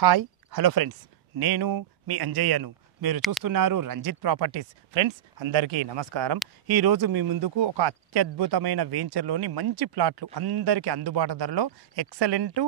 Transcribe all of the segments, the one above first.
Hi hello friends, నేను మీ అంజయ్యను. మీరు చూస్తున్నారు రంజిత్ ప్రాపర్టీస్. ఫ్రెండ్స్ అందరికీ నమస్కారం. ఈరోజు మీ ముందుకు ఒక అత్యద్భుతమైన వెంచర్లోని మంచి ప్లాట్లు అందరికీ అందుబాటు ధరలో ఎక్సలెంట్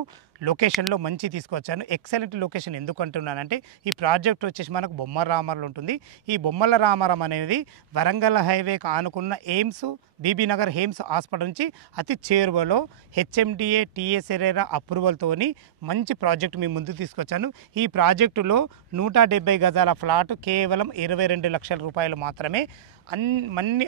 లొకేషన్లో మంచి తీసుకొచ్చాను. ఎక్సలెంట్ లొకేషన్ ఎందుకు అంటున్నానంటే ఈ ప్రాజెక్ట్ వచ్చేసి మనకు బొమ్మల రామారం ఉంటుంది. ఈ బొమ్మల రామారం అనేది వరంగల్ హైవేకి ఆనుకున్న AIIMS Bibi Nagar AIIMS hospital నుంచి అతి చేరువలో హెచ్ఎండిఏ టీఎస్ ఎరేరా అప్రూవల్తోని మంచి ప్రాజెక్ట్ మీ ముందుకు తీసుకొచ్చాను. ఈ ప్రాజెక్టులో 170 గజాల ఫ్లాట్ కేవలం 22 లక్షల రూపాయలు మాత్రమే.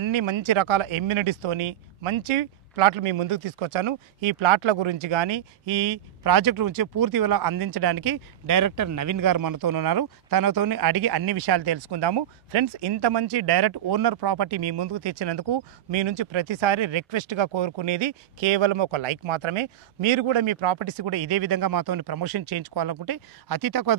అన్ని మంచి రకాల ఎమ్యూనిటీస్తోని మంచి ప్లాట్లు మీ ముందుకు తీసుకొచ్చాను. ఈ ప్లాట్ల గురించి కానీ ఈ ప్రాజెక్టు గురించి పూర్తి వివరాలు అందించడానికి డైరెక్టర్ నవీన్ గారు మనతో ఉన్నారు. తనతో అడిగి అన్ని విషయాలు తెలుసుకుందాము. ఫ్రెండ్స్, ఇంత మంచి డైరెక్ట్ ఓనర్ ప్రాపర్టీ మీ ముందుకు తెచ్చినందుకు మీ నుంచి ప్రతిసారి రిక్వెస్ట్గా కోరుకునేది కేవలం ఒక లైక్ మాత్రమే. మీరు కూడా మీ ప్రాపర్టీస్ కూడా ఇదే విధంగా మాతో ప్రమోషన్ చేయించుకోవాలనుకుంటే అతి తక్కువ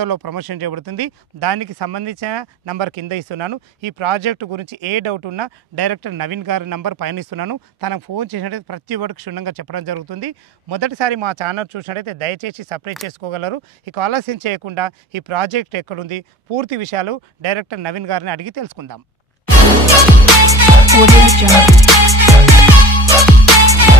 ధరలో ప్రమోషన్ చేయబడుతుంది. దానికి సంబంధించిన నంబర్ కింద ఇస్తున్నాను. ఈ ప్రాజెక్టు గురించి ఏ డౌట్ ఉన్నా డైరెక్టర్ నవీన్ గారి నంబర్ పైన ఇస్తున్నాను. తనకు ఫోన్ చేసినట్టయితే ప్రతి ఒక్కరికి క్షుణ్ణంగా చెప్పడం జరుగుతుంది. మొదటిసారి మా ఛానల్ చూసినట్టయితే దయచేసి సబ్స్క్రైబ్ చేసుకోగలరు. ఇక ఆలస్యం చేయకుండా ఈ ప్రాజెక్ట్ ఎక్కడుంది పూర్తి విషయాలు డైరెక్టర్ నవీన్ గారిని అడిగి తెలుసుకుందాం.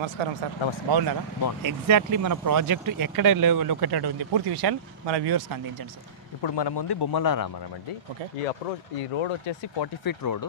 నమస్కారం సార్. నమస్తే. బాగున్నారా? ఎగ్జాక్ట్లీ మన ప్రాజెక్ట్ ఎక్కడ లొకేటెడ్ ఉంది పూర్తి విషయాలు మన వ్యూవర్స్కి అందించండి సార్. ఇప్పుడు మన ముందు బొమ్మల రామారం అండి. ఓకే. ఈ రోడ్ వచ్చేసి 40 feet road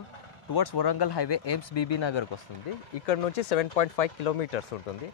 towards Warangal highway AIIMS Bibi నగర్కి వస్తుంది. ఇక్కడ నుంచి 7.5 కిలోమీటర్స్ ఉంటుంది.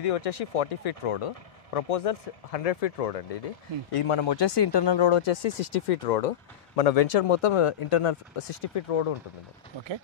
ఇది వచ్చేసి 40 feet road. Proposals 100 feet road అండి. ఇది మనం వచ్చేసి ఇంటర్నల్ రోడ్ వచ్చేసి 60 ఫీట్ రోడ్. మన వెంచర్ మొత్తం ఇంటర్నల్ 60 ఫీట్ రోడ్ ఉంటుంది. Okay,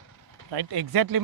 right. Exactly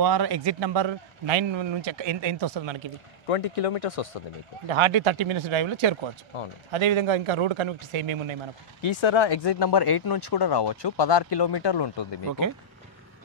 OR exit number 9 నుంచి ఎంత వస్తుంది మనకి? ఇది 20 కిలోమీటర్స్ వస్తుంది మీకు. అంటే హార్డ్లీ 30 మినిట్స్ డ్రైవ్లో చేరుకోవచ్చు. అవును. అదేవిధంగా ఇంకా రోడ్ కనెక్ట్ సేమ్ ఏమున్నాయి మనకు? కీసరా ఎగ్జిట్ నెంబర్ 8 నుంచి కూడా రావచ్చు. 16 కిలోమీటర్లు ఉంటుంది మీకు. ఓకే.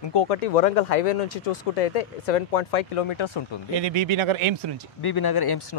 ఇంకొకటి వరంగల్ హైవే నుంచి చూసుకుంటే అయితే 7.5 కిలోమీటర్స్ ఉంటుంది. ఇది బీబీ నగర్ ఎయిమ్స్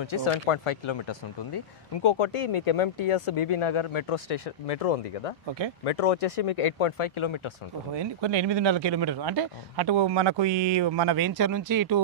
నుంచి 7.5 కిలోమీటర్స్ ఉంటుంది. ఇంకొకటి మీకు ఎంఎంటీఎస్ బీబీ నగర్ మెట్రో ఉంది కదా. ఓకే. మెట్రో వచ్చేసి మీకు 8.5 కిలోమీటర్స్ ఉంటుంది. కొన్ని 8.5 కిలోమీటర్లు. అంటే అటు మనకు ఈ మన వెంచర్ నుంచి ఇటు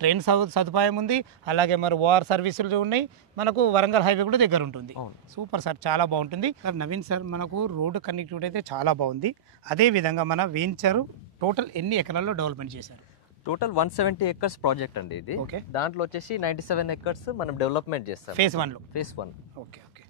ట్రైన్ సదుపాయం ఉంది, అలాగే మరి ఓఆర్ సర్వీసులు ఉన్నాయి. మనకు వరంగల్ హైవే కూడా దగ్గర ఉంటుంది. సూపర్ సార్, చాలా బాగుంటుంది సార్. నవీన్ సార్, మనకు రోడ్డు కనెక్టివిటీ అయితే చాలా బాగుంది. అదేవిధంగా మన వెంచరు టోటల్ ఎన్ని ఎకరాల్లో డెవలప్మెంట్ చేశారు? టోటల్ 170 ఎకర్స్ ప్రాజెక్ట్ అండి ఇది. ఓకే. దాంట్లో వచ్చేసి 97 ఎకర్స్ మనం డెవలప్మెంట్ చేస్తాం ఫేజ్ 1లో. ఫేజ్ 1. Okay okay,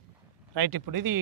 right. ఇప్పుడు ఇది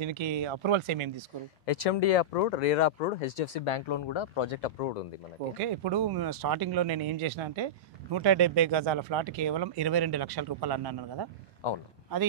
దీనికి అప్రూవల్స్ ఏమేమి తీసుకోరు? HMDA approved, RERA approved, HDFC bank loan కూడా ప్రాజెక్ట్ అప్రూవ్డ్ ఉంది మనకి. ఓకే. ఇప్పుడు స్టార్టింగ్లో నేను ఏం చేసిన అంటే 170 గజాల ఫ్లాట్ కేవలం 22 లక్షల రూపాయలు అన్నాను కదా. అవును. అది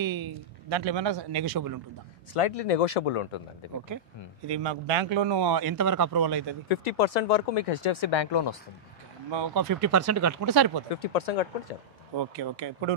దాంట్లో ఏమైనా నెగోషియబుల్ ఉంటుందా? స్లైట్లీ నెగోషియబుల్ ఉంటుందండి. ఓకే. ఇది మాకు బ్యాంక్ లోన్ ఎంతవరకు అప్రూవల్ అవుతుంది? 50% వరకు మీకు హెచ్డిఎఫ్సి బ్యాంక్ లోన్ వస్తుంది. ఒక 50% కట్టుకుంటే సరిపోతుంది. 50% కట్టుకుంటే చాలు. Okay okay. ఇప్పుడు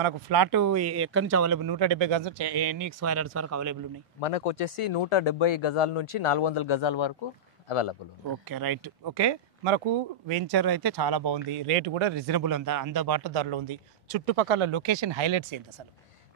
మనకు ఫ్లాట్ ఎక్కడి నుంచి అవైలబుల్? 170 గజాలు ఎన్ని స్క్వేర్ యార్డ్స్ వరకు అవైలబుల్ ఉన్నాయి? మనకు వచ్చేసి 170 గజాల నుంచి 400 గజాల వరకు అవైలబుల్. Okay, right. ఓకే, మనకు వెంచర్ అయితే చాలా బాగుంది. రేటు కూడా రీజనబుల్ ఉంది, అందుబాటు ధరలో ఉంది. చుట్టుపక్కల లొకేషన్ హైలైట్స్ ఏంటి అసలు?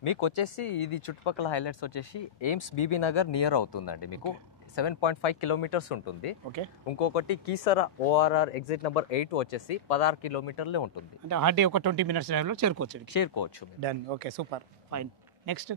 మీకు వచ్చేసి ఇది చుట్టుపక్కల హైలైట్స్ వచ్చేసి ఎయిమ్స్ బీబీ నగర్ నియర్ అవుతుందండి. మీకు 7.5 కిలోమీటర్స్ ఉంటుంది. ఓకే. ఇంకొకటి కీసరా ఓఆర్ఆర్ ఎగ్జిట్ నెంబర్ 8 వచ్చేసి 16 కిలోమీటర్లే ఉంటుంది. అంటే హార్డీ ఒక 20 మినిట్స్ డ్రైవ్లో చేరుకోవచ్చు. Done. Okay, super, fine. Next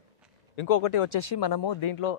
ఇంకొకటి వచ్చేసి మనము దీంట్లో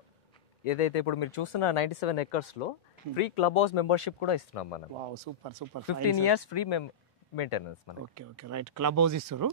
ఏదైతే ఇప్పుడు మీరు చూస్తున్న 97 ఎకర్స్లో ఫ్రీ క్లబ్ హౌస్ మెంబర్షిప్ కూడా ఇస్తున్నాం మనం. Super super. 15 years free maintenance మనం. Okay okay, right. Club house ఇస్తారు.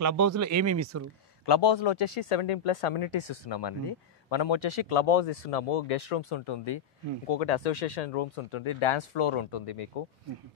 క్లబ్ హౌస్లో ఏమేమి ఇస్తారు? క్లబ్ హౌస్లో వచ్చేసి 17+ అమ్యూనిటీస్ ఇస్తున్నాం అండి. మనం వచ్చేసి క్లబ్ హౌస్ ఇస్తున్నాము, గెస్ట్ రూమ్స్ ఉంటుంది, ఇంకొకటి అసోసియేషన్ రూమ్స్ ఉంటుంది, డ్యాన్స్ ఫ్లోర్ ఉంటుంది, మీకు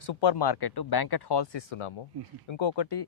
సూపర్ మార్కెట్, బ్యాంకెట్ హాల్స్ ఇస్తున్నాము, ఇంకొకటి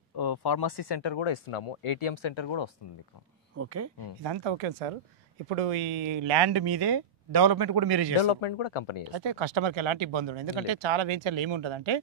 ఫార్మసీ సెంటర్ కూడా ఇస్తున్నాము, ఏటీఎం సెంటర్ కూడా వస్తుంది మీకు. ఓకే, ఇదంతా ఓకే సార్. ఇప్పుడు ఈ ల్యాండ్ మీదే డెవలప్మెంట్ కూడా మీరు డెవలప్మెంట్ కూడా కంపెనీ అయితే కస్టమర్కి ఎలాంటి ఇబ్బంది ఉండదు. ఎందుకంటే చాలా వెంచర్లు ఏముంటుంది అంటే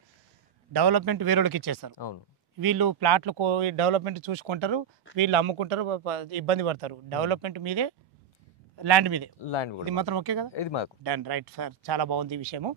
డెవలప్మెంట్ వేరే వాళ్ళకి ఇచ్చేస్తారు. అవును. వీళ్ళు ప్లాట్లు డెవలప్మెంట్ చూసుకుంటారు, వీళ్ళు అమ్ముకుంటారు, ఇబ్బంది పడతారు. డెవలప్మెంట్ మీదే, ల్యాండ్ మీదే. ఇది మాత్రం ఓకే కదా? ఇది మాకు డన్, రైట్ సార్, చాలా బాగుంది ఈ విషయము.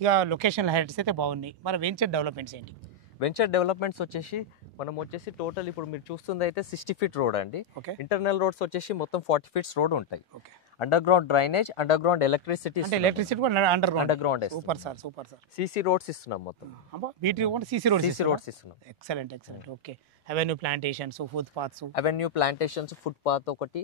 ఇక లొకేషన్ హైలైట్స్ అయితే బాగున్నాయి. మరి వెంచర్ డెవలప్మెంట్స్ ఏంటి? వెంచర్ డెవలప్మెంట్స్ వచ్చేసి మనం వచ్చేసి టోటల్ ఇప్పుడు మీరు చూస్తుంది అయితే 60 ఫీట్ రోడ్ అండి. ఓకే. ఇంటర్నల్ రోడ్స్ వచ్చేసి మొత్తం 40 ఫీట్స్ రోడ్ ఉంటాయి. Okay. Under ground drainage, under ground electricity, అంటే ఎలక్ట్రిసిటీ కూడా under ground super sir, super sir. CC roads ఇస్తున్నాం మొత్తం. అబ్బా బీటీ కూడా సీసీ రోడ్స్ ఇస్తున్నాం. Excellent. Okay. Avenue plantations, foot paths, avenue plantations, foot path ఒకటి,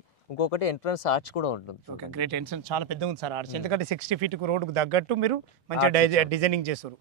ఇంకొకటి ఎంట్రన్స్ ఆర్చ్ కూడా ఉంటుంది. Okay, great. ఎంట్రన్స్ చాలా పెద్దగా ఉంది సార్ ఆర్చ్. ఎందుకంటే 60 ఫీట్ రోడ్కు తగ్గట్టు మీరు మంచిగా డిజైనింగ్ చేస్తారు.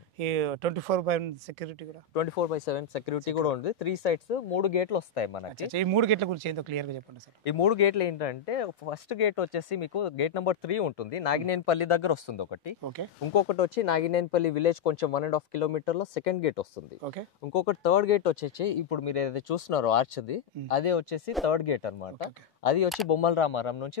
ఈ 24/7 సెక్యూరిటీ కూడా 24/7 సెక్యూరిటీ కూడా ఉంది. 3 సైడ్స్ 3 గేట్లు వస్తాయి మనకి. ఈ 3 గేట్ల గురించి ఏంటో క్లియర్ గా చెప్పండి సార్. ఈ 3 గేట్లు ఏంటంటే ఫస్ట్ గేట్ వచ్చేసి మీకు గేట్ నెంబర్ 3 ఉంటుంది, నాగినేనిపల్లి దగ్గర వస్తుంది ఒకటి. ఓకే. ఇంకొకటి వచ్చి నాగినేనిపల్లి విలేజ్ కొంచెం 1.5 కిలోమీటర్లో సెకండ్ గేట్ వస్తుంది. ఓకే. ఇంకొకటి థర్డ్ గేట్ వచ్చేసి ఇప్పుడు మీరు ఏదైతే చూస్తున్నారో ఆర్చ్ది, అదే వచ్చేసి థర్డ్ గేట్ అన్నమాట. అది వచ్చి బొమ్మల రామారం నుంచి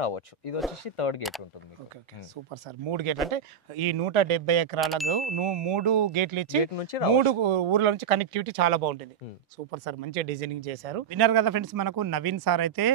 రావచ్చు. ఇది వచ్చేసి థర్డ్ గేట్ ఉంటుంది. Super sir. 3 గేట్లు అంటే ఈ 170 ఎకరాలకు 3 గేట్లు ఇచ్చి నుంచి 3 ఊర్ల నుంచి కనెక్టివిటీ చాలా బాగుంటుంది. సూపర్ సార్, మంచిగా డిజైనింగ్ చేశారు. విన్నారు కదా ఫ్రెండ్స్, మనకు నవీన్ సార్ అయితే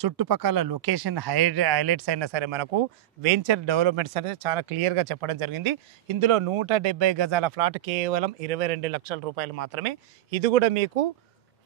చుట్టుపక్కల లొకేషన్ హైలైట్స్ అయినా సరే మనకు వెంచర్ డెవలప్మెంట్స్ అనేది చాలా క్లియర్గా చెప్పడం జరిగింది. ఇందులో 170 గజాల ఫ్లాట్ కేవలం 22 లక్షల రూపాయలు మాత్రమే. ఇది కూడా మీకు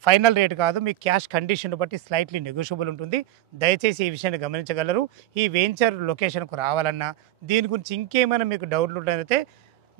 ఫైనల్ రేట్ కాదు, మీ క్యాష్ కండిషన్ బట్టి స్లైట్లీ నెగోషియబుల్ ఉంటుంది. దయచేసి ఈ విషయాన్ని గమనించగలరు. ఈ వెంచర్ లొకేషన్కు రావాలన్నా దీని గురించి ఇంకేమైనా మీకు డౌట్లు ఉంటే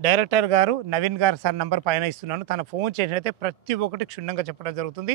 డైరెక్టర్ గారు నవీన్ గారు సార్ నంబర్ పైన ఇస్తున్నాను, తన ఫోన్ చేసినైతే ప్రతి ఒక్కటి క్షుణ్ణంగా చెప్పడం జరుగుతుంది.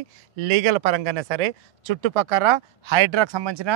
లీగల్ పరంగానే సరే, చుట్టుపక్కల హైడ్రాకు సంబంధించిన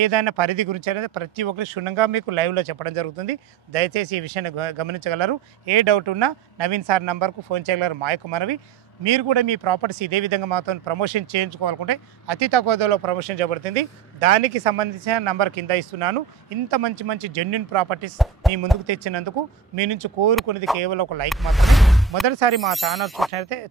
ఏదైనా పరిధి గురించి అనేది ప్రతి ఒక్కటి క్షుణ్ణంగా మీకు లైవ్లో చెప్పడం జరుగుతుంది. దయచేసి ఈ విషయాన్ని గమనించగలరు. ఏ డౌట్ ఉన్నా నవీన్ సార్ నంబర్కు ఫోన్ చేయగలరు. మా యొక్క మనవి, మీరు కూడా మీ ప్రాపర్టీస్ ఇదే విధంగా మాతో ప్రమోషన్ చేయించుకోవాలనుకుంటే అతి తక్కువ ధరలో ప్రమోషన్ చేయబడుతుంది. దానికి సంబంధించిన నంబర్ కింద ఇస్తున్నాను. ఇంత మంచి జెన్యూన్ ప్రాపర్టీస్ మీ ముందుకు తెచ్చినందుకు మీ నుంచి కోరుకునేది కేవలం ఒక లైక్ మాత్రమే. మొదటిసారి మా ఛానల్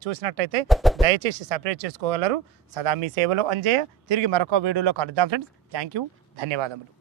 చూసినట్టయితే దయచేసి సబ్స్క్రైబ్ చేసుకోగలరు. సదా మీ సేవలో అంజయ్య. తిరిగి మరొక వీడియోలో కలుద్దాం ఫ్రెండ్స్. థ్యాంక్ యూ, ధన్యవాదములు.